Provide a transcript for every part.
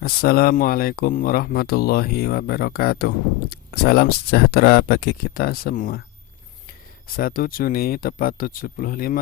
Assalamualaikum warahmatullahi wabarakatuh. Salam sejahtera bagi kita semua. 1 Juni tepat 75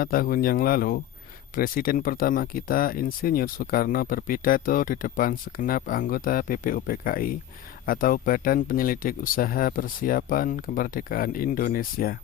tahun yang lalu, Presiden pertama kita Insinyur Soekarno berpidato di depan segenap anggota BPUPKI atau Badan Penyelidik Usaha Persiapan Kemerdekaan Indonesia.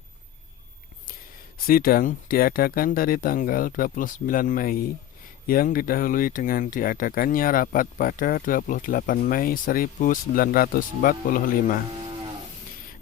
Sidang diadakan dari tanggal 29 Mei yang didahului dengan diadakannya rapat pada 28 Mei 1945.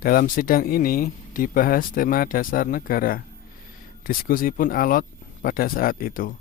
Dalam sidang ini dibahas tema dasar negara. Diskusi pun alot pada saat itu,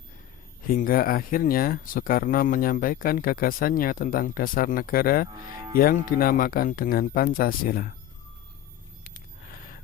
hingga akhirnya Soekarno menyampaikan gagasannya tentang dasar negara yang dinamakan dengan Pancasila.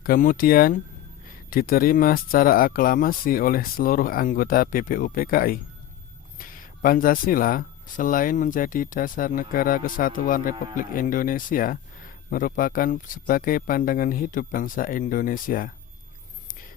Kemudian diterima secara aklamasi oleh seluruh anggota BPUPKI. Pancasila selain menjadi dasar negara kesatuan Republik Indonesia, merupakan sebagai pandangan hidup bangsa Indonesia.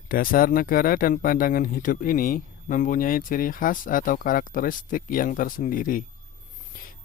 Dasar negara dan pandangan hidup ini mempunyai ciri khas atau karakteristik yang tersendiri.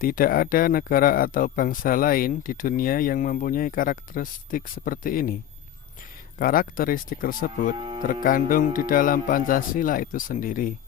Tidak ada negara atau bangsa lain di dunia yang mempunyai karakteristik seperti ini. Karakteristik tersebut terkandung di dalam Pancasila itu sendiri,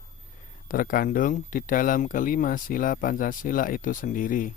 terkandung di dalam kelima sila Pancasila itu sendiri.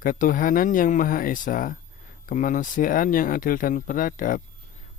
Ketuhanan yang Maha Esa, kemanusiaan yang adil dan beradab,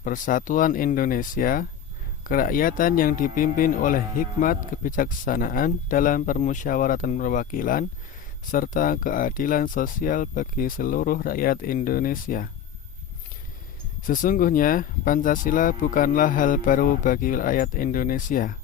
persatuan Indonesia, kerakyatan yang dipimpin oleh hikmat kebijaksanaan dalam permusyawaratan perwakilan, serta keadilan sosial bagi seluruh rakyat Indonesia. Sesungguhnya Pancasila bukanlah hal baru bagi rakyat Indonesia,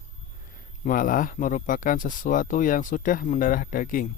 malah merupakan sesuatu yang sudah mendarah daging.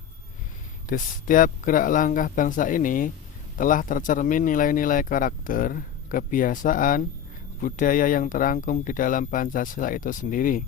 Di setiap gerak langkah bangsa ini telah tercermin nilai-nilai karakter, kebiasaan, budaya yang terangkum di dalam Pancasila itu sendiri.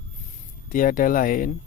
Tiada lain,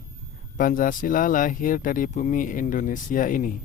Pancasila lahir dari bumi Indonesia ini.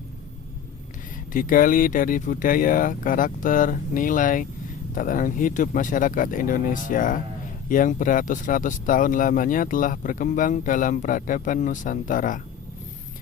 Digali dari budaya, karakter, nilai, tatanan hidup masyarakat Indonesia yang beratus-ratus tahun lamanya telah berkembang dalam peradaban Nusantara.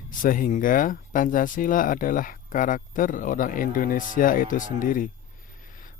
Sehingga Pancasila adalah karakter orang Indonesia itu sendiri.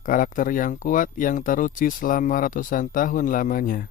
Karakter yang kuat yang teruji selama ratusan tahun lamanya.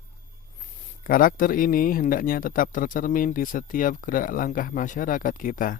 Karakter ini hendaknya tetap tercermin di setiap gerak langkah masyarakat kita,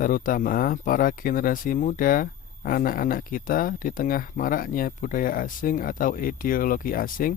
terutama para generasi muda, anak-anak kita di tengah maraknya budaya asing atau ideologi asing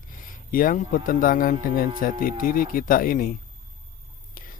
yang bertentangan dengan jati diri kita ini.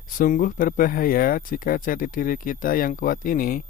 Sungguh berbahaya jika jati diri kita yang kuat ini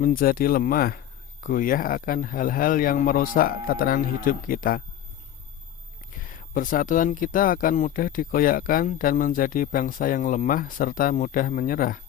menjadi lemah, goyah akan hal-hal yang merusak tatanan hidup kita. Persatuan kita akan mudah dikoyakkan dan menjadi bangsa yang lemah serta mudah menyerah.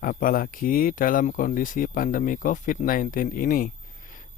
Apalagi dalam kondisi pandemi COVID-19 ini,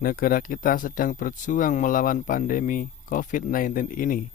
negara kita sedang berjuang melawan pandemi COVID-19 ini.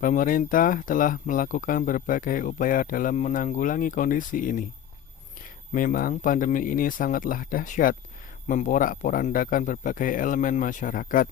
Pemerintah telah melakukan berbagai upaya dalam menanggulangi kondisi ini. Memang pandemi ini sangatlah dahsyat, memporak-porandakan berbagai elemen masyarakat.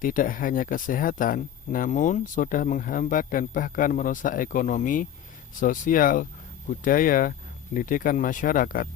Tidak hanya kesehatan, namun sudah menghambat dan bahkan merusak ekonomi, sosial, budaya, pendidikan masyarakat.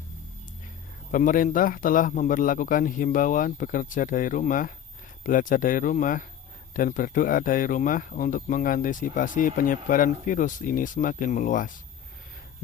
Pemerintah telah memberlakukan himbauan bekerja dari rumah, belajar dari rumah, dan berdoa dari rumah untuk mengantisipasi penyebaran virus ini semakin meluas.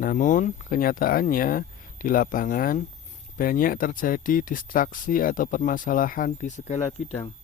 Namun, kenyataannya di lapangan banyak terjadi distraksi atau permasalahan di segala bidang.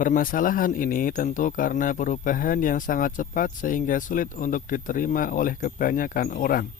Permasalahan ini tentu karena perubahan yang sangat cepat sehingga sulit untuk diterima oleh kebanyakan orang.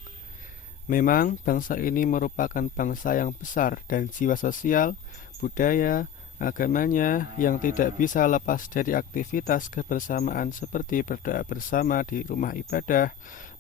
Memang bangsa ini merupakan bangsa yang besar dan jiwa sosial, budaya, agamanya yang tidak bisa lepas dari aktivitas kebersamaan seperti berdoa bersama di rumah ibadah,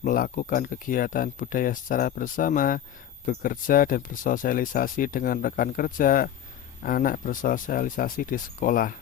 melakukan kegiatan budaya secara bersama, bekerja dan bersosialisasi dengan rekan kerja, anak bersosialisasi di sekolah.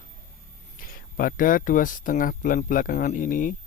Pada 2,5 bulan belakangan ini,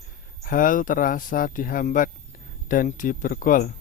hal terasa dihambat dan dibergol.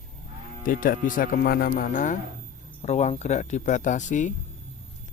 Tidak bisa kemana-mana, ruang gerak dibatasi.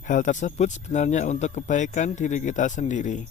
Hal tersebut sebenarnya untuk kebaikan diri kita sendiri,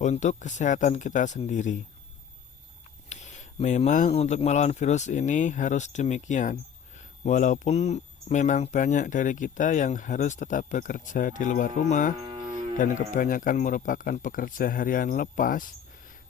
untuk kesehatan kita sendiri. Memang untuk melawan virus ini harus demikian. Walaupun memang banyak dari kita yang harus tetap bekerja di luar rumah dan kebanyakan merupakan pekerja harian lepas,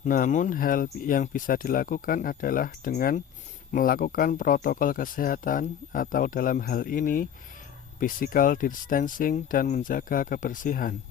namun hal yang bisa dilakukan adalah dengan melakukan protokol kesehatan atau dalam hal ini physical distancing dan menjaga kebersihan.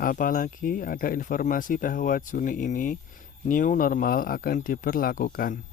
Apalagi ada informasi bahwa Juni ini new normal akan diberlakukan.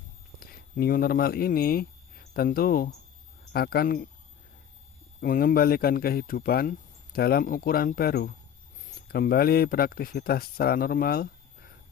New normal ini tentu akan mengembalikan kehidupan dalam ukuran baru, kembali beraktivitas secara normal,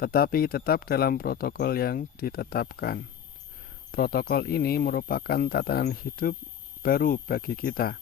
tetapi tetap dalam protokol yang ditetapkan. Protokol ini merupakan tatanan hidup baru bagi kita.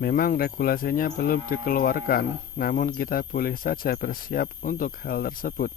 Memang regulasinya belum dikeluarkan, namun kita boleh saja bersiap untuk hal tersebut.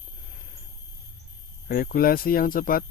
Regulasi yang cepat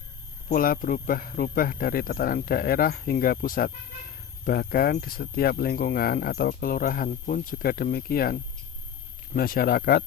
pula berubah-ubah dari tatanan daerah hingga pusat. Bahkan di setiap lingkungan atau kelurahan pun juga demikian. Masyarakat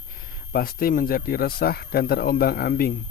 pasti menjadi resah dan terombang-ambing.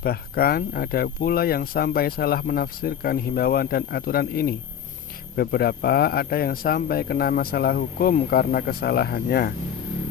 Bahkan ada pula yang sampai salah menafsirkan himbauan dan aturan ini. Beberapa ada yang sampai kena masalah hukum karena kesalahannya.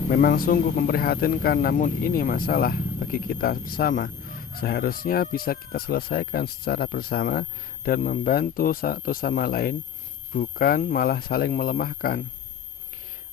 Memang sungguh memprihatinkan, namun ini masalah bagi kita bersama. Seharusnya bisa kita selesaikan secara bersama dan membantu satu sama lain, bukan malah saling melemahkan.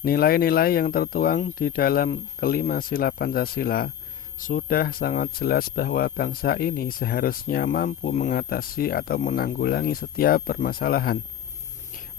Nilai-nilai yang tertuang di dalam kelima sila Pancasila sudah sangat jelas bahwa bangsa ini seharusnya mampu mengatasi atau menanggulangi setiap permasalahan.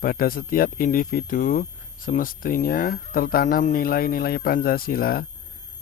Pada setiap individu semestinya tertanam nilai-nilai Pancasila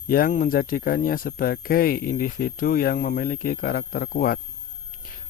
yang menjadikannya sebagai individu yang memiliki karakter kuat.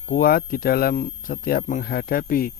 Kuat di dalam setiap menghadapi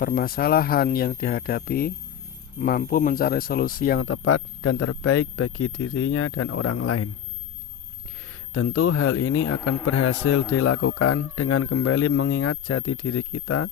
permasalahan yang dihadapi, mampu mencari solusi yang tepat dan terbaik bagi dirinya dan orang lain. Tentu hal ini akan berhasil dilakukan dengan kembali mengingat jati diri kita,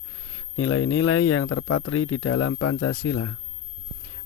nilai-nilai yang terpatri di dalam Pancasila.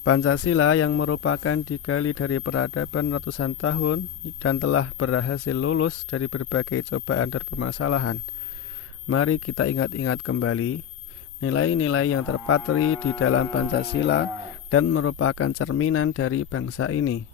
Pancasila yang merupakan digali dari peradaban ratusan tahun dan telah berhasil lulus dari berbagai cobaan dan permasalahan. Mari kita ingat-ingat kembali nilai-nilai yang terpatri di dalam Pancasila dan merupakan cerminan dari bangsa ini.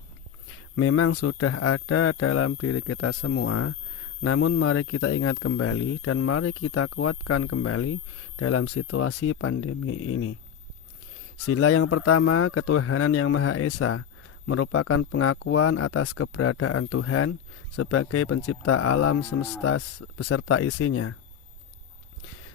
Memang sudah ada dalam diri kita semua, namun mari kita ingat kembali dan mari kita kuatkan kembali dalam situasi pandemi ini. Sila yang pertama, ketuhanan yang Maha Esa, merupakan pengakuan atas keberadaan Tuhan sebagai pencipta alam semesta beserta isinya.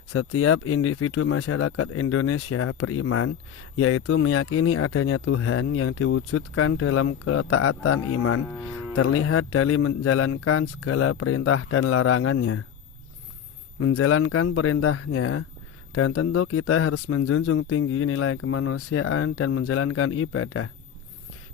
Setiap individu masyarakat Indonesia beriman, yaitu meyakini adanya Tuhan yang diwujudkan dalam ketaatan iman, terlihat dari menjalankan segala perintah dan larangannya. Menjalankan perintahnya, dan tentu kita harus menjunjung tinggi nilai kemanusiaan dan menjalankan ibadah.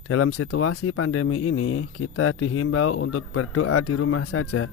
Dalam situasi pandemi ini, kita dihimbau untuk berdoa di rumah saja,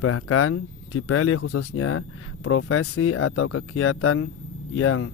bahkan di Bali khususnya, profesi atau kegiatan yang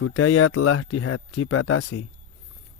budaya telah dibatasi.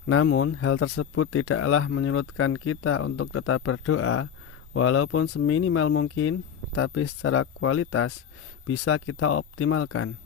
Namun, hal tersebut tidaklah menyurutkan kita untuk tetap berdoa, walaupun seminimal mungkin, tapi secara kualitas bisa kita optimalkan.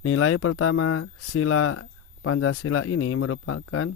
Nilai pertama sila Pancasila ini merupakan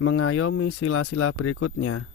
mengayomi sila-sila berikutnya.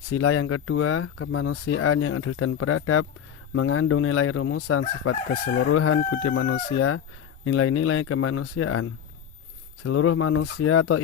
Sila yang kedua, kemanusiaan yang adil dan beradab, mengandung nilai rumusan sifat keseluruhan budi manusia, nilai-nilai kemanusiaan. Seluruh manusia atau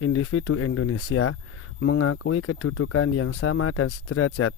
individu Indonesia mengakui kedudukan yang sama dan sederajat,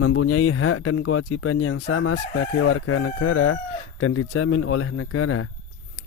mempunyai hak dan kewajiban yang sama sebagai warga negara dan dijamin oleh negara.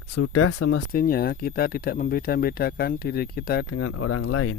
Sudah semestinya kita tidak membeda-bedakan diri kita dengan orang lain.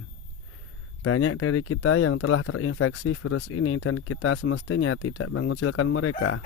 Banyak dari kita yang telah terinfeksi virus ini dan kita semestinya tidak mengucilkan mereka.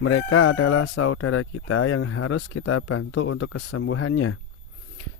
Mereka adalah saudara kita yang harus kita bantu untuk kesembuhannya.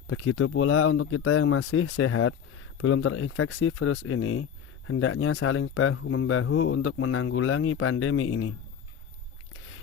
Begitu pula untuk kita yang masih sehat, belum terinfeksi virus ini, hendaknya saling bahu-membahu untuk menanggulangi pandemi ini.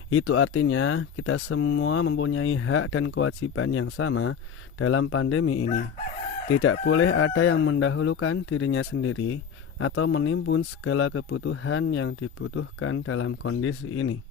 Itu artinya kita semua mempunyai hak dan kewajiban yang sama dalam pandemi ini. Tidak boleh ada yang mendahulukan dirinya sendiri atau menimbun segala kebutuhan yang dibutuhkan dalam kondisi ini.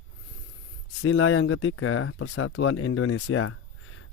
Sila yang ketiga, Persatuan Indonesia.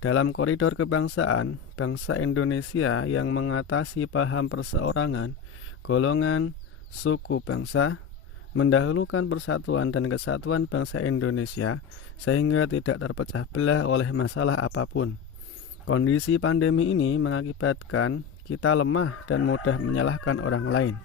Dalam koridor kebangsaan, bangsa Indonesia yang mengatasi paham perseorangan, golongan, suku bangsa, mendahulukan persatuan dan kesatuan bangsa Indonesia sehingga tidak terpecah belah oleh masalah apapun. Kondisi pandemi ini mengakibatkan kita lemah dan mudah menyalahkan orang lain.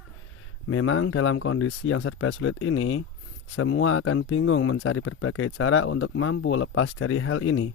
Memang dalam kondisi yang serba sulit ini, semua akan bingung mencari berbagai cara untuk mampu lepas dari hal ini.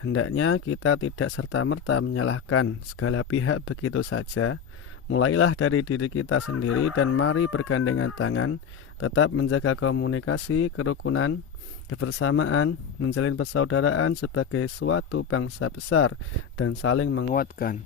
Hendaknya kita tidak serta-merta menyalahkan segala pihak begitu saja. Mulailah dari diri kita sendiri dan mari bergandengan tangan, tetap menjaga komunikasi, kerukunan, kebersamaan, menjalin persaudaraan sebagai suatu bangsa besar dan saling menguatkan.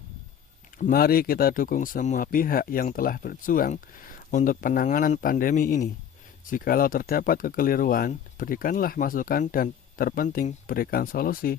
Mari kita dukung semua pihak yang telah berjuang untuk penanganan pandemi ini. Jikalau terdapat kekeliruan, berikanlah masukan dan terpenting berikan solusi.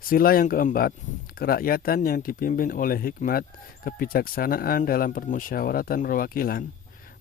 Sila yang keempat, kerakyatan yang dipimpin oleh hikmat, kebijaksanaan dalam permusyawaratan perwakilan,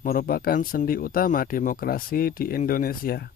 merupakan sendi utama demokrasi di Indonesia.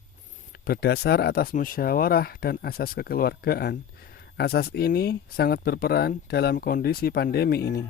Berdasar atas musyawarah dan asas kekeluargaan, asas ini sangat berperan dalam kondisi pandemi ini.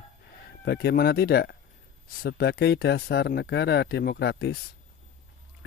Bagaimana tidak? Sebagai dasar negara demokratis,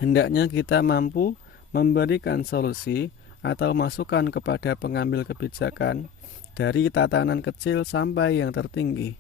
hendaknya kita mampu memberikan solusi atau masukan kepada pengambil kebijakan dari tatanan kecil sampai yang tertinggi.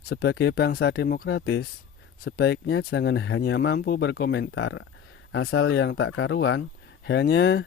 Sebagai bangsa demokratis, sebaiknya jangan hanya mampu berkomentar asal yang tak karuan, hanya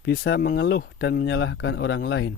bisa mengeluh dan menyalahkan orang lain.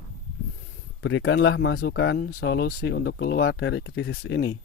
Berikanlah masukan solusi untuk keluar dari krisis ini.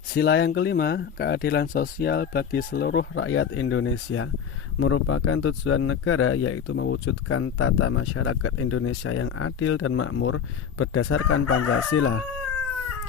Sila yang kelima, keadilan sosial bagi seluruh rakyat Indonesia, merupakan tujuan negara, yaitu mewujudkan tata masyarakat Indonesia yang adil dan makmur berdasarkan Pancasila.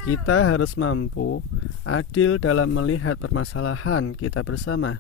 Kita harus mampu adil dalam melihat permasalahan kita bersama,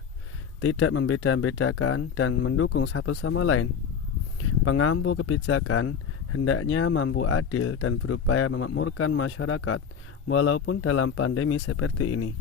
tidak membeda-bedakan dan mendukung satu sama lain. Pengampu kebijakan hendaknya mampu adil dan berupaya memakmurkan masyarakat walaupun dalam pandemi seperti ini.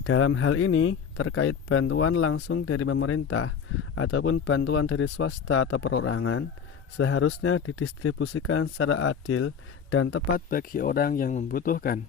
Dalam hal ini, terkait bantuan langsung dari pemerintah ataupun bantuan dari swasta atau perorangan, seharusnya didistribusikan secara adil dan tepat bagi orang yang membutuhkan,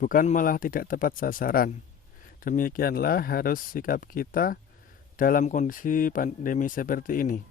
bukan malah tidak tepat sasaran. Demikianlah harus sikap kita dalam kondisi pandemi seperti ini.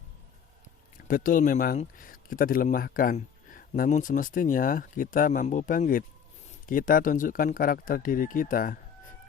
Betul, memang kita dilemahkan, namun semestinya kita mampu bangkit. Kita tunjukkan karakter diri kita,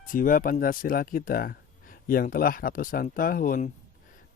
jiwa Pancasila kita yang telah ratusan tahun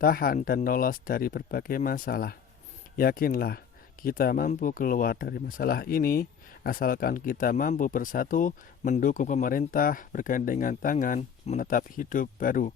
tahan dan lolos dari berbagai masalah. Yakinlah, kita mampu keluar dari masalah ini asalkan kita mampu bersatu mendukung pemerintah, bergandengan tangan, menetap hidup baru.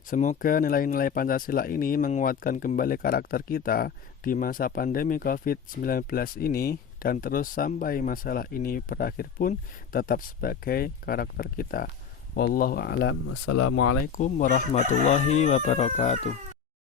Semoga nilai-nilai Pancasila ini menguatkan kembali karakter kita di masa pandemi COVID-19 ini, dan terus sampai masalah ini berakhir pun tetap sebagai karakter kita. Wallahu a'lam. Wassalamualaikum warahmatullahi wabarakatuh.